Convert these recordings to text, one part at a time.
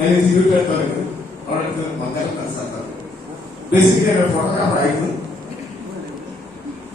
ഞാൻ ഇൻസ്റ്റിറ്റ്യൂട്ട് എടുത്തായിരുന്നു. അവിടെ അടുത്ത് മംഗലം സ്ഥലത്താണ്. ബേസിക്കലി ഒരു ഫോട്ടോഗ്രാഫറായിരുന്നു.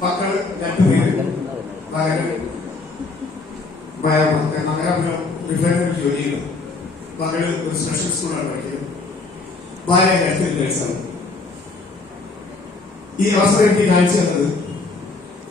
മക്കള് 2 പേര്. മകനാപുരം റിഫൈനറി ജോലി ചെയ്യുന്നു. മകള് ഒരു സ്പെഷ്യൽ സ്കൂളാണ് പഠിക്കുന്നത്. ഭാര്യ ഹെൽത്ത് നേഴ്സാണ്. ഈ അവസരം എനിക്ക് കാണിച്ചു തന്നത്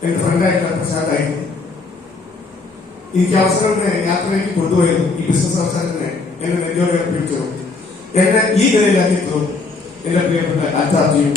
എന്റെ ഫ്രണ്ടായിട്ടുള്ള പ്രസാദായിരുന്നു. എനിക്ക് അവസരം യാത്രയിലേക്ക് കൊണ്ടുപോയത് ഈ ബിസിനസ് അവസരത്തിനെ എന്നെ നെഞ്ചോടെ ഏർപ്പിച്ചു. എന്നെ ഈ നിലയിലാക്കി എന്റെ പ്രിയപ്പെട്ട ആചാര്യയും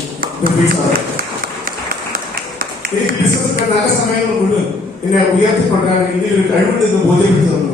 എനിക്ക് ബിസിനസിന്റെ നല്ല സമയങ്ങൾ കൊണ്ട് എന്നെ ഉയർത്തിക്കൊണ്ടാണ് ഇന്ത്യയിൽ ഒരു കഴിവുണ്ടെന്ന് ബോധ്യപ്പെടുത്തി തന്നു.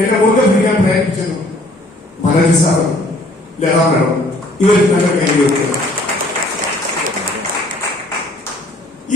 എന്നെ മുറുകെ പിടിക്കാൻ പ്രയത്നിച്ചു. മനോജ് സാറും ലതാ മേഡം ഇവർ നല്ല കൈവരിക്കുക.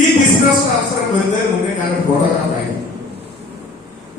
ഈ ബിസിനസ് അവസരം വരുന്നതിന് മുന്നേ ഞാനൊരു ഫോട്ടോഗ്രാഫറായിരുന്നു.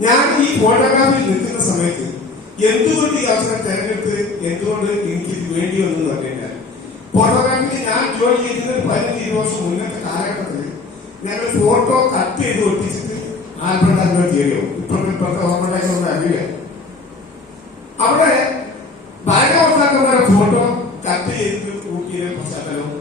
ഞാൻ ഈ ഫോട്ടോഗ്രാഫിൽ നിൽക്കുന്ന സമയത്ത് എന്തുകൊണ്ട് ഈ അവസരം തെരഞ്ഞെടുത്ത് എന്തുകൊണ്ട് എനിക്ക് ഇത് വേണ്ടി വന്നു പറഞ്ഞാൽ, ഫോട്ടോഗ്രാഫിക്ക് ഞാൻ ജോലി ചെയ്യുന്നത് 15-20 വർഷം മുന്നത്തെ കാലഘട്ടത്തിൽ ഞങ്ങൾ ഫോട്ടോ കട്ട് ചെയ്ത് ഒട്ടിച്ചിട്ട് ആൽബർട്ട് അനുഭവത്തിയോ ഇപ്പോഴത്തെ ഓർമ്മ അറിയില്ല. അവിടെ ഭാഗ്യവത്താക്കന്മാരുടെ ഫോട്ടോ കട്ട് ചെയ്ത് ഊട്ടിയിലെ പശ്ചാത്തലവും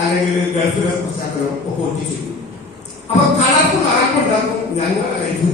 അല്ലെങ്കിൽ ഗൾഫിലെ പശ്ചാത്തലവും ഒക്കെ ഒട്ടിച്ചിരുന്നു. അപ്പൊ കളർഫുൾ ആൽബുണ്ടാകും. ഞങ്ങളുടെ ലൈഫ്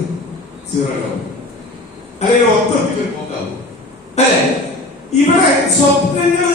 സീറോയാവും അല്ലെങ്കിൽ ഒത്തൊട്ടിട്ട് പോകാവും അല്ലെ. ഇവിടെ സ്വപ്നങ്ങൾ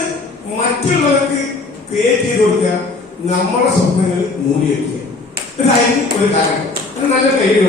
മറ്റുള്ളവർക്ക് ക്രിയേറ്റ് ചെയ്ത് കൊടുക്കുക, നമ്മുടെ സ്വപ്നങ്ങൾ മൂടി വയ്ക്കുക. ഇതായിരിക്കും ഒരു കാരണം. നല്ല കൈകൾ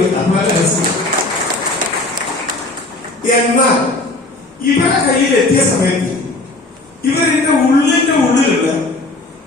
എന്നാൽ ഇവരുടെ കയ്യിൽ എത്തിയ സമയത്ത് ഇവരിന്റെ ഉള്ളിലുള്ള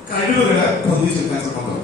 കഴിവുകളെ പ്രതീക്ഷിക്കാൻ ശ്രമം.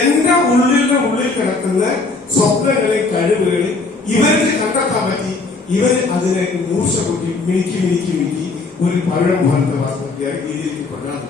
എന്റെ ഉള്ളിൽ കിടക്കുന്ന സ്വപ്നങ്ങളെ കഴിവുകളെ ഇവർക്ക് കണ്ടെത്താൻ പറ്റി. ഇവർ അതിനെ 100 കൂട്ടി മിനുക്കി ഒരു പഴം പോലത്തെ രീതിയിലേക്ക് കൊണ്ടാണ്.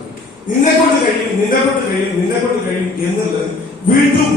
നിന്നെ കൊണ്ട് കഴിയും എന്നുള്ളത് വീണ്ടും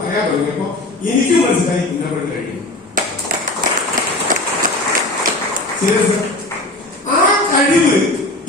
പറയാൻ തുടങ്ങിയപ്പോ എനിക്കും മനസ്സിലായി നിന്നെ കൊണ്ട് കഴിയും. ആ കഴിവ്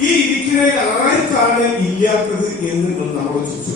ഈ ഇരിക്കുന്ന ആർക്കാണ് ഇല്ലാത്തത് എന്ന് നമ്മൾ ചിന്തിച്ചു.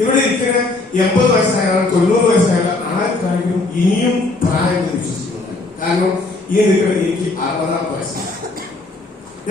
ഇവിടെ ഇരിക്കുന്ന 80 വയസ്സായാലും 90 വയസ്സായാലും ആർക്കാണെങ്കിലും ഇനിയും പ്രായം വിശ്വസിക്കുന്നുണ്ട്. കാരണം ഈ നിൽക്കുന്നത് എനിക്ക് 60 വയസ്സാണ്.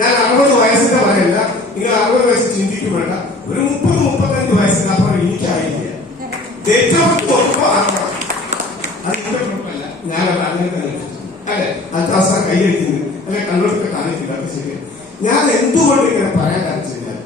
ഞാൻ 60 വയസ്സിന്റെ പറയല്ല, നിങ്ങൾ 60 വയസ്സ് ചിന്തിക്കും വേണ്ട. ഒരു 30-35 വയസ്സിനപ്പുറം എനിക്കായില്ല. അതിന്റെ കുഴപ്പമല്ല, ഞാനത് അങ്ങനെ തന്നെ അല്ലെ. അത്യാവശ്യം കൈയടിക്കുന്നു അല്ലെ, കണ്ണൊക്കെ കാണിക്കില്ല. അത് ശരിയാണ്. ഞാൻ എന്തുകൊണ്ട് ഇങ്ങനെ പറയാൻ കാണിച്ചു കഴിഞ്ഞാൽ,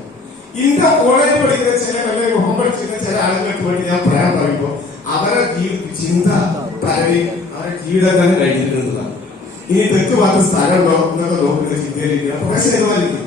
ഇന്റെ കോളേജ് പഠിക്കുന്ന ചില അല്ലെങ്കിൽ മുഖം പഠിച്ചിരുന്ന ചില ആളുകൾക്ക് വേണ്ടി ഞാൻ പറയാൻ പറയുമ്പോ അവരെ ചിന്ത പലരെയും അവരുടെ ജീവിതം തന്നെ കഴിഞ്ഞിട്ടുള്ളതാണ്. ഇനി തെക്ക് ഭാഗത്ത് സ്ഥലമുണ്ടോ എന്നൊക്കെ നോക്കുന്ന ചിന്തയിലില്ല. പ്രൊഫഷണലിറ്റി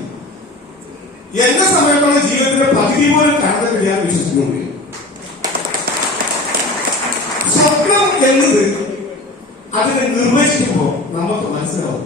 എന്നെ സമയത്തുള്ള ജീവിതത്തിന്റെ പകുതി പോലും കടന്നിട്ട് ഞാൻ വിശ്വസിക്കുന്നുണ്ട്. സ്വപ്നം എന്നത് അതിനെ നിർവചിക്കുമ്പോ നമുക്ക് മനസ്സിലാവും,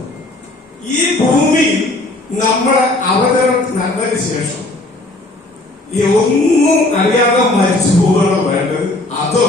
ഈ ഭൂമിയിൽ നമ്മളെ അവതരണം നടന്നതിന് ശേഷം ഈ ഒന്നും അറിയാതെ മരിച്ചു പോവുകയാണോ വേണ്ടത്, അതോ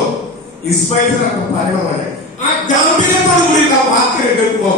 ഇസ്മായിലൊക്കെ പറയുന്ന പോലെ ആ ഗാംഭീര്യത്തോടു കൂടി ആ വാക്ക് കേൾക്കുമ്പോ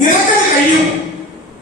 നിനക്കത് കഴിയും,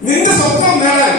നിന്റെ സ്വപ്നം നേടാൻ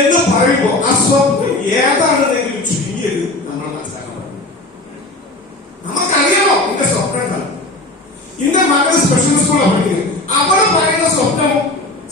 എന്ന് പറയുമ്പോ ആ സ്വപ്നം ഏതാണെന്നെങ്കിലും ചുരുങ്ങിയത് നമ്മൾ മനസ്സിലാക്കാൻ പറ്റും. നമുക്കറിയാമോ നിന്റെ സ്വപ്നം എന്താണ്. ഇന്റെ മകൾ സ്പെഷ്യൽ സ്കൂളിൽ പഠിക്കുന്നത്. അവള് പറയുന്ന സ്വപ്നം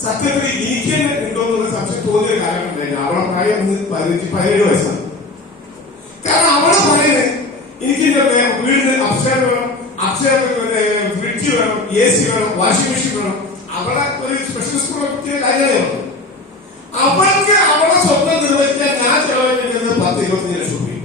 സത്യത്തിൽ എനിക്ക് തന്നെ ഉണ്ടോന്നുള്ള സംശയം തോന്നിയ കാലം ഉണ്ടായിരുന്നു. അവളെ പ്രായം 15-17 വയസ്സാണ്. കാരണം അവള് പറയുന്നത് എനിക്ക് വീടിന് അപ്സ്റ്റേർ വേണം, ഫ്രിഡ്ജ് വേണം, AC വേണം, വാഷിംഗ് മെഷീൻ വേണം. അവളെ ഒരു സ്പെഷ്യൽ സ്കൂളിലെ കുട്ടിയെ കാര്യമേ ഉള്ളൂ. അവൾക്ക് അവളെ സ്വപ്നം നിർവഹിക്കാൻ ഞാൻ ചെലവഴിക്കുന്നത് 10-25 ലക്ഷം രൂപ.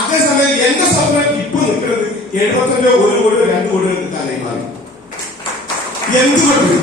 അതേസമയം എന്റെ സ്വപ്നം ഇപ്പൊ നിൽക്കുന്നത് 75 1 കോടി 2 കോടി നിൽക്കാനായി മാറി. എന്തുകൊണ്ട്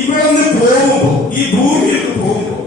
ഇവിടെ നിന്ന് പോകുമ്പോ, ഈ ഭൂമിയിൽ പോകുമ്പോ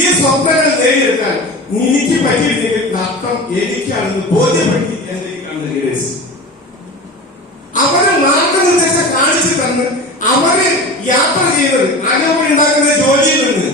ഈ സ്വപ്നങ്ങൾ നേടിയെടുക്കാൻ എനിക്ക് പറ്റിയില്ലെങ്കിൽ നഷ്ടം എനിക്കാണെന്ന് ബോധ്യപ്പെടുത്തി എന്തൊക്കെയാണ് ലീഡേഴ്സ്. അവരെ മാർഗനിർദ്ദേശം കാണിച്ചു തന്ന് അവര് യാത്ര ചെയ്യുന്നത് അനുഭവം ഉണ്ടാക്കുന്ന ജോലിയിൽ നിന്ന്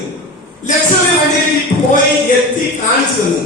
ലക്ഷറി വണ്ടിയിലേക്ക് പോയി എത്തി കാണിച്ചു തന്നു.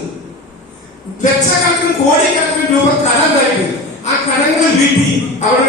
ലക്ഷക്കണക്കിന് കോടിക്കണക്കിന് രൂപ കടണ്ടായിട്ട് ആ കടങ്ങൾ വീട്ടി അവിടെ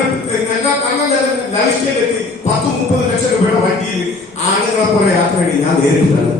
ലവിഷ്കയിലെത്തി 10-30 ലക്ഷം രൂപയുടെ വണ്ടിയിൽ ആളുകളെ പോലെ യാത്ര വേണ്ടി ഞാൻ നേരിട്ടാണ്.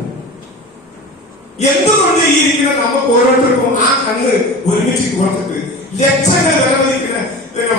എന്തുകൊണ്ട് ഈ ഇരിക്കുന്ന നമുക്ക് ഓരോരുത്തർക്കും ആ കണ്ണ് ഒരുമിച്ച് കൊടുത്തിട്ട് ലക്ഷങ്ങൾ വിലമതിക്കുന്ന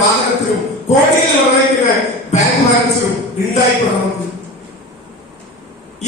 വാഹനത്തിലും കോടികൾ വിലമതിക്കുന്ന ബാങ്ക് ബാലൻസ് ഉണ്ടായിക്കോട്ടെ നമുക്ക്.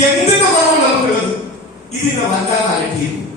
എന്തിന്റെ കുറവാണ് നമുക്കുള്ളത്? ഇതിനെ വല്ലാതെ അലട്ടിയിരുന്നു.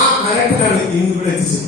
ആ അലട്ടലാണ് ഇന്ന് ഇവിടെ എത്തിച്ചത്.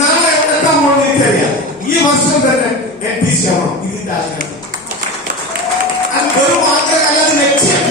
നാളെ എത്താൻ പോകുന്ന എനിക്കറിയാം. ഈ വർഷം തന്നെ എത്തിച്ചാവണം ഇതിന്റെ ആശയം. അത് വെറും ആഗ്രഹമല്ല, അത് ലക്ഷ്യം.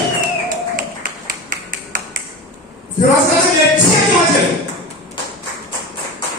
ഫിറോസ് ലക്ഷ്യം ചോദിച്ചത്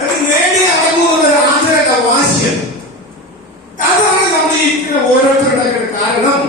അത് നേടി ഇറങ്ങുന്ന ആഗ്രഹ വാശിയാണ്. അതാണ് നമ്മൾ ഈ ഓരോരുത്തരുണ്ടാക്കുന്ന കാരണം.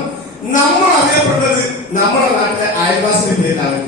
നമ്മൾ അറിയപ്പെട്ടത് നമ്മുടെ നാട്ടിലെ അയൽവാസിന്റെ പേരിലാണ്.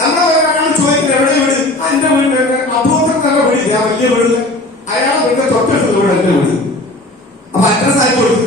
നമ്മളെ ചോദിക്കുന്നത് എവിടെ വീട്? എന്റെ വീട് അപ്പുറത്ത് നല്ല വീടില്ല, വലിയ വീട്. അയാളെ വീടിന്റെ തൊട്ടടുത്ത വീട് എന്റെ വീട്. അപ്പൊ അഡ്രസ് ആയി കൊടുത്തു.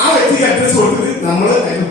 ആ വ്യക്തിക്ക് അഡ്രസ് കൊടുത്തിട്ട് നമ്മൾ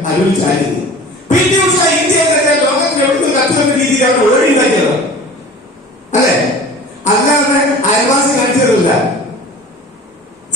അനുഭവിച്ചായിരുന്നു. പിന്നെ ഇന്ത്യയിലെ ലോകത്തിൽ എവിടുന്ന് കത്തുവെന്ന രീതിയിലാണ് ഓടി ഉണ്ടാക്കിയത്, അല്ലെ? അല്ലാതെ അയൽവാസി കാണിച്ചതല്ല.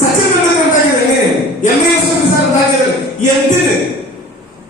സച്ചിൻ തെണ്ടുൽക്കർ ഉണ്ടാക്കിയത് എങ്ങനെയാണ്? സാർ ഉണ്ടാക്കിയത് എന്തിന്?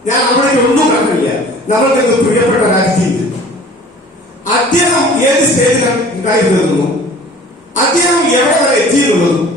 ഞാൻ അവിടെ ഒന്നും കണ്ടില്ല. നമ്മൾക്ക് പ്രിയപ്പെട്ട രാജ്യം അദ്ദേഹം ഏത് സ്റ്റേജിലാണ് ഉണ്ടായിരുന്നതെന്നും അദ്ദേഹം എവിടെ വരെ എത്തിയെന്നുള്ളതും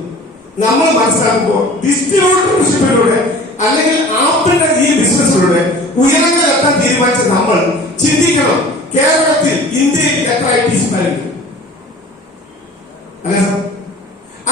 നമ്മൾ മനസ്സിലാക്കുമ്പോൾ ഡിസ്ട്രിബ്യൂട്ടർഷിപ്പിലൂടെ അല്ലെങ്കിൽ ആപ്പിന്റെ ഈ ബിസിനസ്സിലൂടെ ഉയരങ്ങളിലെത്താൻ തീരുമാനിച്ച നമ്മൾ ചിന്തിക്കണം, കേരളത്തിൽ ഇന്ത്യയിൽ എത്ര ITC-മാരുണ്ട്? അല്ലെ സാർ?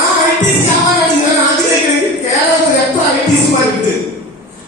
ആ ITC ആവാനാണ് ഞാൻ ആഗ്രഹിക്കുന്നത്. കേരളത്തിൽ എത്ര ITC-മാരുണ്ട്?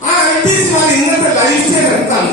ആ ITC-മാർ ഇന്നത്തെ ലൈഫ് സ്റ്റൈൽ എന്താണ്?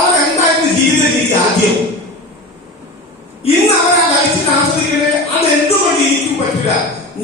അവരെന്തായിരുന്നു ജീവിത രീതി? ആദ്യം ഇന്ന് അവർ ആ ലൈഫ് സ്റ്റൈൽ ആസ്വദിക്കുന്നത് അതെന്തുകൊണ്ട് എനിക്കും പറ്റില്ല,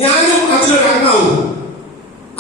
ഞാനും അതിലൊരു അംഗമാവും.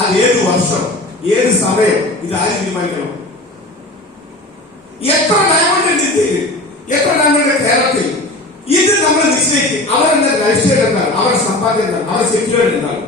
അത് ഏത് വർഷം, ഏത് സമയം, ഇതാരും തീരുമാനിക്കണം. എത്ര ഡയമണ്ട് ഉണ്ട് ഇന്ത്യയിൽ, എത്ര ഡയമണ്ട് കേരളത്തിൽ? ഇത് നമ്മൾ നിശ്ചയിക്കും. അവരെന്താ ലൈഫ് സ്റ്റൈൽ എന്താണ്, അവരുടെ സമ്പാദ്യം എന്താണ്, അവരുടെ സെക്യൂരിറ്റി എന്താണ്?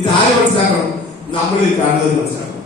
ഇത് ആര് മനസ്സിലാക്കണം? നമ്മൾ കാണുന്നത് മനസ്സിലാക്കണം.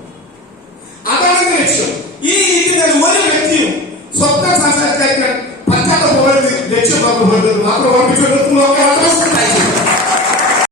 അതാണ് ലക്ഷ്യം. ഈ രീതിയിൽ ഒരു വ്യക്തിയും സ്വപ്നം സാക്ഷാത്കരിക്കാൻ പറ്റാത്ത പോലെ ലക്ഷ്യം മാത്രം ഓർമ്മിച്ചു.